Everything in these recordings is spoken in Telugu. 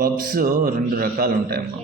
వర్బ్స్ రెండు రకాలు ఉంటాయమ్మా.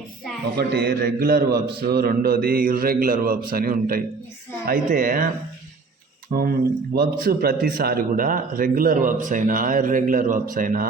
ఒకటి రెగ్యులర్ వర్బ్స్, రెండోది ఇర్రెగ్యులర్ వర్బ్స్ అని ఉంటాయి. అయితే వర్బ్స్ ప్రతిసారి కూడా రెగ్యులర్ వర్బ్స్ అయినా ఇర్రెగ్యులర్ వర్బ్స్ అయినా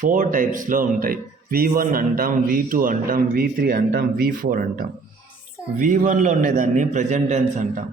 4 టైప్స్లో ఉంటాయి. V1 అంటాం, V2 అంటాం, V3 అంటాం, V4 అంటాం. V1లో ఉండేదాన్ని ప్రజెంట్ టెన్స్ అంటాం,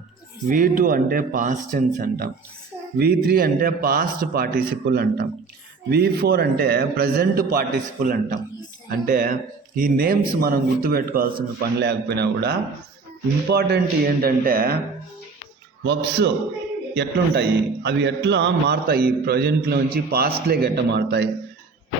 V2 అంటే పాస్ట్ టెన్స్ అంటాం, V3 అంటే పాస్ట్ పార్టిసిపుల్ అంటాం, V4 అంటే ప్రజెంట్ పార్టిసిపుల్ అంటాం. అంటే ఈ నేమ్స్ మనం గుర్తుపెట్టుకోవాల్సిన పని లేకపోయినా కూడా ఇంపార్టెంట్ ఏంటంటే వర్బ్స్ ఎట్లుంటాయి, అవి ఎట్లా మారుతాయి, ప్రజెంట్లోంచి పాస్ట్లోకి ఎట్లా మారుతాయి,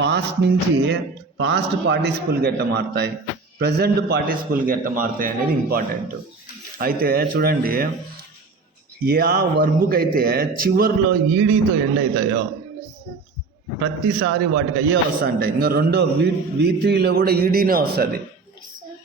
పాస్ట్ నుంచి పాస్ట్ పార్టిసిపుల్కి ఎట్లా మారుతాయి, ప్రజెంట్ పార్టిసిపుల్కి ఎట్లా మారుతాయి అనేది ఇంపార్టెంట్. అయితే చూడండి, ఏ వర్బుకి అయితే చివరిలో ఈడీతో ఎండ్ అవుతాయో ప్రతిసారి వాటికి అయ్యే వస్తూ ఉంటాయి. ఇంకా రెండో V3లో కూడా ఈడీనే వస్తుంది.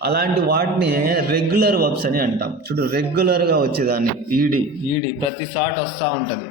అలాంటి వాటిని రెగ్యులర్ వర్బ్స్ అని అంటాం. చూడు, రెగ్యులర్గా వచ్చేదాన్ని ఈడీ ప్రతిసారి వస్తూ ఉంటుంది,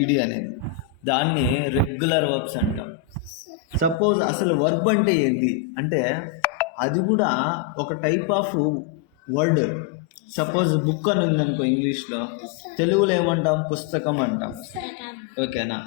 ఈడీ అనేది, దాన్ని రెగ్యులర్ వర్బ్స్ అంటాం. సపోజ్ అసలు వర్బ్ అంటే ఏంటి అంటే అది కూడా ఒక type of word. Suppose book అని ఉందనుకో ఇంగ్లీష్లో, తెలుగులో ఏమంటాం, పుస్తకం అంటాం. ఓకేనా.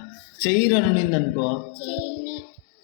చైర్ అని ఉండిందనుకో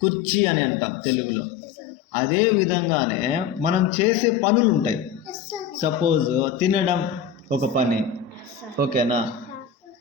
కుర్చీ అని అంటాం తెలుగులో. అదే విధంగానే మనం చేసే పనులు ఉంటాయి. సపోజ్ తినడం ఒక పని, ఓకేనా,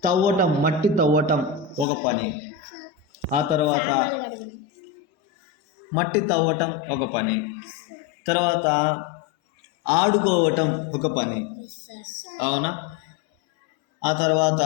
తవ్వటం, మట్టి తవ్వటం ఒక పని, ఆ తర్వాత మట్టి తవ్వటం ఒక పని, తర్వాత ఆడుకోవటం ఒక పని, అవునా, ఆ తర్వాత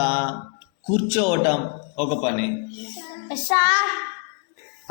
కూర్చోవటం ఒక పని.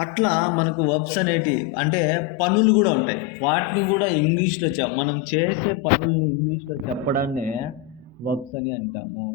అట్లా మనకు వర్బ్స్ అనేటివి అంటే పనులు కూడా ఉంటాయి. వాటిని కూడా ఇంగ్లీష్లో మనం చేసే పనుల్ని ఇంగ్లీష్లో చెప్పడాన్నే వర్బ్స్ అని అంటాము.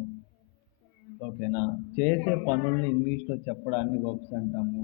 ఓకేనా. చేసే పనుల్ని ఇంగ్లీష్లో చెప్పడాన్ని వర్బ్స్ అంటాము.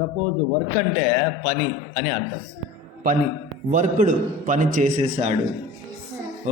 సపోజ్ వర్క్ అంటే పని అని అర్థం, పని, వర్క్డ్ పని చేసేసాడు.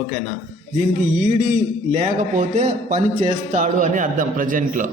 ఓకేనా. దీనికి ఈడీ లేకపోతే పని చేస్తాడు అని అర్థం. ప్రజెంట్లో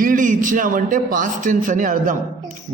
ఈడీ ఇచ్చినామంటే పాస్ట్ టెన్స్ అని అర్థం,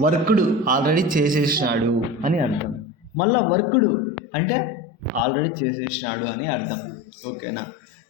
వర్క్డ్ ఆల్రెడీ చేసేసినాడు అని అర్థం. మళ్ళీ వర్క్డ్ అంటే ఆల్రెడీ చేసేసినాడు అని అర్థం. ఓకేనా.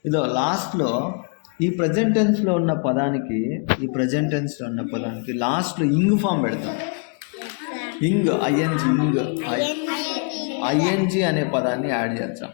ఇదో లాస్ట్లో ఈ ప్రజెంట్ టెన్స్లో ఉన్న పదానికి లాస్ట్లో ఇంగ్ ఫామ్ పెడతాం. ఐఎన్జి అనే పదాన్ని యాడ్ చేస్తాం.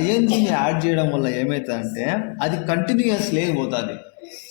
ఐఎన్జిని యాడ్ చేయడం వల్ల ఏమవుతుందంటే అది కంటిన్యూస్ లేకపోతుంది.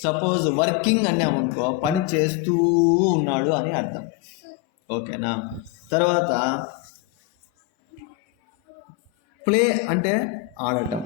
సపోజ్ వర్కింగ్ అన్నామనుకో పని చేస్తూ ఉన్నాడు అని అర్థం. ఓకేనా. తర్వాత ప్లే అంటే ఆడటం,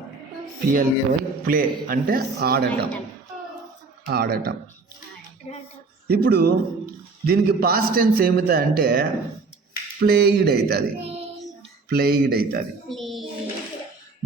PLAY, ప్లే అంటే ఆడటం. ఇప్పుడు దీనికి పాస్ట్ టెన్స్ ఏమవుతాయంటే ప్లేయిడ్ అవుతుంది.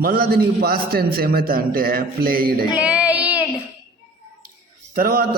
మళ్ళీ దీనికి పాస్ట్ టెన్స్ ఏమవుతాయంటే ప్లేయిడ్ అవుతుంది. తర్వాత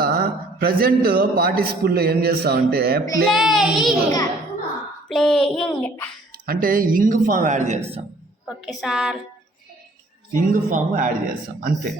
ప్రజెంట్ పార్టిసిపుల్లో ఏం చేస్తామంటే ప్లేయింగ్ అంటే ఇంగ్ ఫామ్ యాడ్ చేస్తాం. Okay sir. Ing form add చేస్తాం అంతే.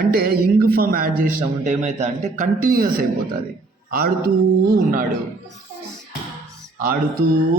అంటే ఇంగ్ ఫామ్ యాడ్ చేసినామంటే ఏమవుతా అంటే కంటిన్యూస్ అయిపోతుంది. ఆడుతూ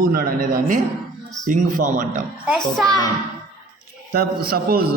ఉన్నాడు అనేదాన్ని ఇంగ్ ఫామ్ అంటాం. సపోజ్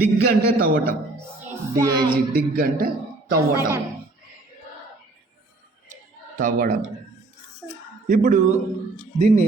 డిగ్ అంటే తవ్వటం, DIG, డిగ్ అంటే తవ్వడం. ఇప్పుడు దీన్ని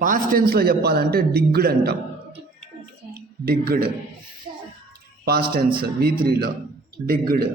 పాస్ట్ టెన్స్లో చెప్పాలంటే డిగ్డ్ అంటాం. Past tense V3లో డిగ్డ్.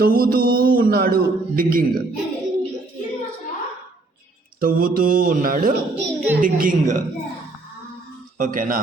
తవ్వుతూ ఉన్నాడు, డిగ్గింగ్. ఓకేనా.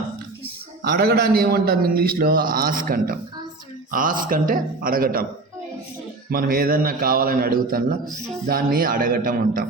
అడగడాన్ని ఏమంటాం ఇంగ్లీష్లో ఆస్క్ అంటాం. ఆస్క్ అంటే అడగటం. మనం ఏదన్నా కావాలని అడుగుతాం, దాన్ని అడగటం అంటాం.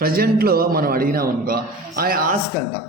ప్రజెంట్లో మనం అడిగినామనుకో ఐ ఆస్క్ అంటాం.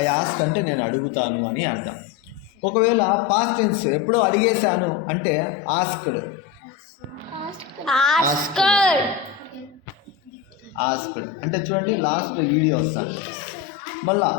ఐ ఆస్క్ అంటే నేను అడుగుతాను అని అర్థం. ఒకవేళ పాస్ట్ టెన్స్ ఎప్పుడో అడిగేశాను అంటే ఆస్క్డ్. అంటే చూడండి లాస్ట్లో వీడియో వస్తాను. మళ్ళా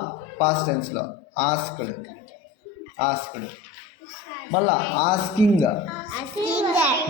పాస్ట్ టెన్స్లో ఆస్క్డ్. మళ్ళా ఆస్కింగ్.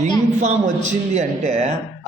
ఇంగ్ ఫామ్ వచ్చింది అంటే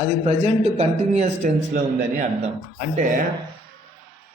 అది ప్రజెంట్ కంటిన్యూస్ టెన్స్లో ఉందని అర్థం. అంటే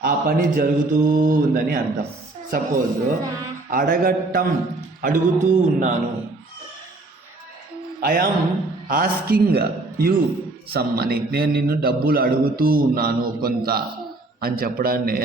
ఆ పని జరుగుతూ ఉందని అర్థం. సపోజ్ అడగటం, అడుగుతూ ఉన్నాను. I am asking you some money, నేను నిన్ను డబ్బులు అడుగుతూ ఉన్నాను కొంత అని చెప్పడాన్ని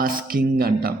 ఆస్కింగ్ అంటాం.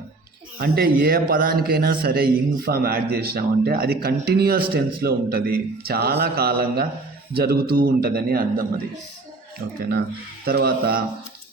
అంటే ఏ పదానికైనా సరే ఇంగ్ ఫామ్ యాడ్ చేసినామంటే అది కంటిన్యూస్ టెన్స్లో ఉంటుంది, చాలా కాలంగా జరుగుతూ ఉంటుందని అర్థం అది. ఓకేనా. తర్వాత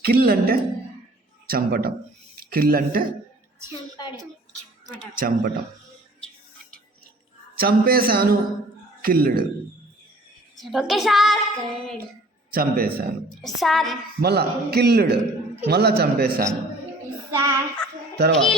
కిల్ అంటే చంపటం. కిల్ అంటే చంపటం. చంపేశాను, కిల్డ్. Okay sir. చంపేశాను. సార్ మళ్ళా కిల్డ్, మళ్ళా చంపేశాను. తర్వాత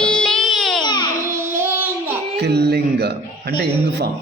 కిల్లింగ్ అంటే ఇంగ్ ఫామ్.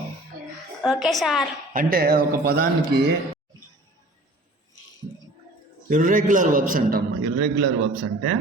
Okay sir. అంటే ఒక పదానికి ఇర్రెగ్యులర్ వర్బ్స్ అంటాం. ఇర్రెగ్యులర్ వర్బ్స్ అంటే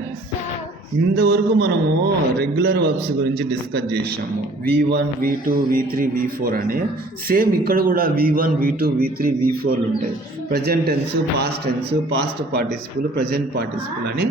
ఇంతవరకు మనము రెగ్యులర్ వర్బ్స్ గురించి డిస్కస్ చేసాము. V1, V2, V3, V4 అని. సేమ్ ఇక్కడ కూడా V1, V2, V3, V4లు ఉంటాయి. Present tense, past tense, past participle, present participle అని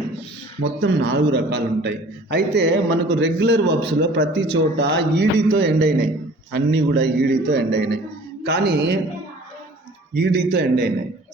మొత్తం 4 రకాలు ఉంటాయి. అయితే మనకు రెగ్యులర్ వర్బ్స్లో ప్రతి చోట ఈడీతో ఎండ్ అయినాయి. అన్నీ కూడా ఈడీతో ఎండ్ అయినాయి.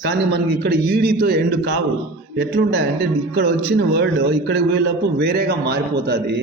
కానీ మనకి ఇక్కడ ఈడీతో ఎండ్ కావు. ఎట్లుంటాయంటే ఇక్కడ వచ్చిన వర్డ్ ఇక్కడికి వెళ్ళేటప్పుడు వేరేగా మారిపోతుంది.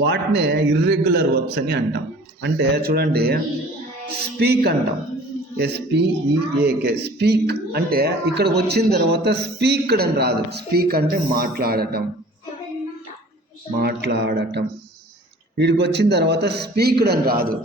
వాటినే ఇర్రెగ్యులర్ వర్బ్స్ అని అంటాం. అంటే చూడండి, స్పీక్ అంటాం, SPEAK. స్పీక్ అంటే ఇక్కడికి వచ్చిన తర్వాత స్పీక్డ్ అని రాదు. స్పీక్ అంటే మాట్లాడటం. వీడికి వచ్చిన తర్వాత స్పీక్డ్ అని రాదు,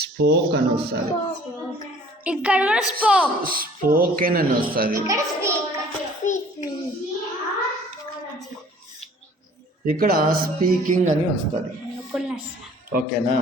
స్పోక్ అని వస్తుంది. ఇక్కడ కూడా స్పోకెన్ అని వస్తుంది. ఇక్కడ స్పీకింగ్ అని వస్తుంది. ఓకేనా.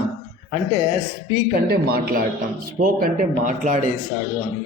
అంటే స్పీక్ అంటే మాట్లాడటం, స్పోక్ అంటే మాట్లాడేశాడు అని,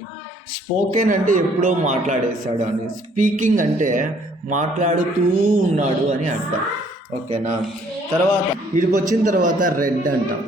స్పోకెన్ అంటే ఎప్పుడో మాట్లాడేశాడు అని, స్పీకింగ్ అంటే మాట్లాడుతూ ఉన్నాడు అని అర్థం. ఓకేనా. తర్వాత వీడికి వచ్చిన తర్వాత రెడ్ అంటాం.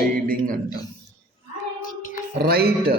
రీడింగ్ అంటాం. Right,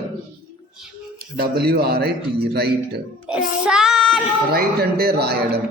WRIT, right. రైట్ అంటే రాయడం.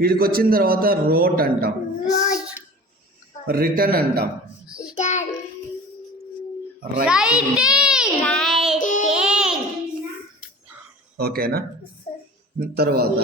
వీడికి వచ్చిన తర్వాత రోట్ అంటాం. రిటర్న్ అంటాం. రైటింగ్. ఓకేనా. తర్వాత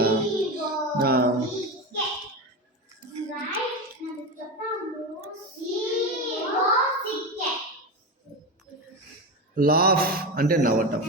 లాఫ్ అంటే నవ్వడం.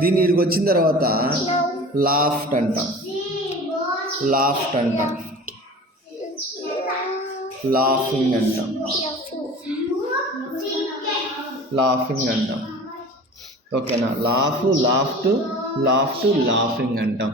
దీన్ని ఇక్కడికి వచ్చిన తర్వాత లాఫ్ట్ అంటాం. లాఫింగ్ అంటాం. ఓకేనా. లాఫ్ట్, లాఫింగ్ అంటాం.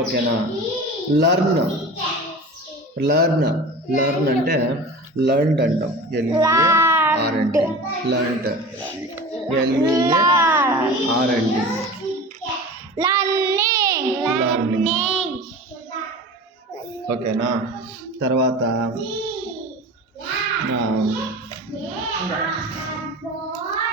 ఓకేనా. లర్న్ అంటే లర్న్డ్ అంటాం. LEARNT, learned, learning. ఓకేనా. తర్వాత